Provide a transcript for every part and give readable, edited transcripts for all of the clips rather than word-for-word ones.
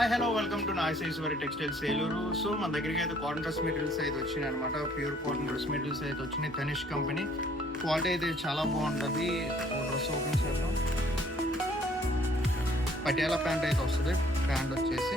Hi hello welcome to నాయిస్ Eswari textiles Eluru. So మన దగ్గరికి అయితే కాటన్ డ్రెస్ మెటీరియల్స్ అయితే వచ్చినాయి అనమాట. ప్యూర్ కాటన్ డ్రెస్ మెటీరియల్స్ అయితే వచ్చినాయి. తనిష్ కంపెనీ క్వాలిటీ అయితే చాలా బాగుంటుంది. డ్రెస్ ఓపెన్ చేద్దాం. పటియాలా ప్యాంట్ అయితే వస్తుంది. ప్యాంట్ వచ్చేసి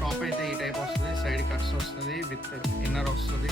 టాప్ అయితే ఈ టైప్ వస్తుంది. సైడ్ కట్స్ వస్తుంది, విత్ ఇన్నర్ వస్తుంది,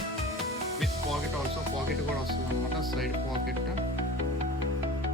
విత్ పాకెట్ ఆల్సో. పాకెట్ కూడా వస్తుంది అనమాట. సైడ్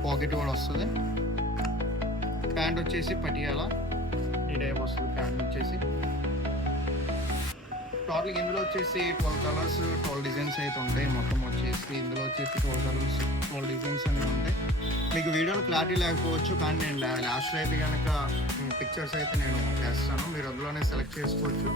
పాకెట్ కూడా వస్తుంది. ప్యాంట్ వచ్చేసి పటియాలా ఈ టైప్ వస్తుంది. ప్యాంట్ వచ్చేసి టోటల్ ఇందులో వచ్చేసి 12 కలర్స్ 12 డిజైన్స్ అయితే ఉంటాయి. మొత్తం వచ్చేసి ఇందులో వచ్చేసి 12 కలర్స్ 12 డిజైన్స్ అనేవి ఉంటాయి. మీకు వీడియోలో క్లారిటీ లేకపోవచ్చు, కానీ నేను లాస్ట్లో అయితే కనుక పిక్చర్స్ అయితే నేను చేస్తాను, మీరు అందులోనే సెలెక్ట్ చేసుకోవచ్చు.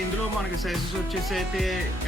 ఇందులో మనకి సైజెస్ వచ్చేసి అయితే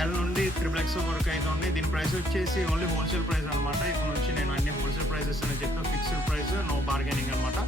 ఎల్ నుండి 3XL వరకు అయితే ఉన్నాయి. దీని ప్రైస్ వచ్చేసి ఓన్లీ హోల్సేల్ ప్రైస్ అనమాట. ఇప్పుడు నుంచి నేను అన్ని హోల్సేల్ ప్రైసెస్ అని చెప్తాను. ఫిక్స్డ్ ప్రైస్, నో బార్గెనింగ్ అనమాట.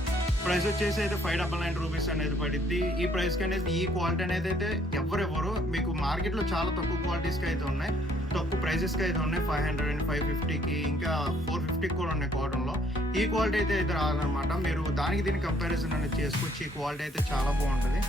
ప్రైస్ వచ్చేసి అయితే 599 రూపీస్ అనేది పడుద్ది. ఈ ప్రైస్కి అనేది ఈ క్వాలిటీ అనేది అయితే ఎవరెవరు మీకు మార్కెట్లో చాలా తక్కువ క్వాలిటీస్కి అయితే ఉన్నాయి, తక్కువ ప్రైజెస్కి అయితే ఉన్నాయి. 500 అండ్ 550కి ఇంకా 450కి కూడా ఉన్నాయి కాటన్లో. ఈ క్వాలిటీ అయితే రాదనమాట. మీరు దానికి దీనికి కంపారిజన్ అనేది చేసుకోవచ్చు. ఈ క్వాలిటీ అయితే చాలా బాగుంటుంది.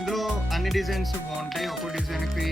ఇందులో అన్ని డిజైన్స్ బాగుంటాయి. ఒక్కో డిజైన్కి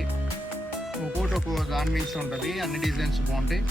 ఒక్కో దాని మిక్స్ ఉంటుంది. అన్ని డిజైన్స్ బాగుంటాయి.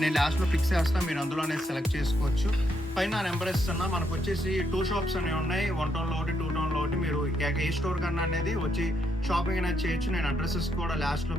నేను లాస్ట్లో ఫిక్స్ చేస్తాను, మీరు అందులోనే సెలెక్ట్ చేసుకోవచ్చు. పైన నెంబర్ ఇస్తున్నా. మనకు వచ్చేసి 2 షాప్స్ అనేవి ఉన్నాయి. 1 టౌన్లో ఒకటి, 2 టౌన్లో ఒకటి. మీరు ఏ స్టోర్ కన్నా అనేది వచ్చి షాపింగ్ అనేది చేయొచ్చు. నేను అడ్రసెస్ కూడా లాస్ట్లో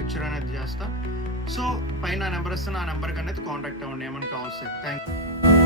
పిక్చర్ అనేది చేస్తాను. సో పైన నెంబర్ ఇస్తున్నా, ఆ నెంబర్కి అనేది కాంటాక్ట్ అవ్వండి ఏమైనా కావాలి. Thank you.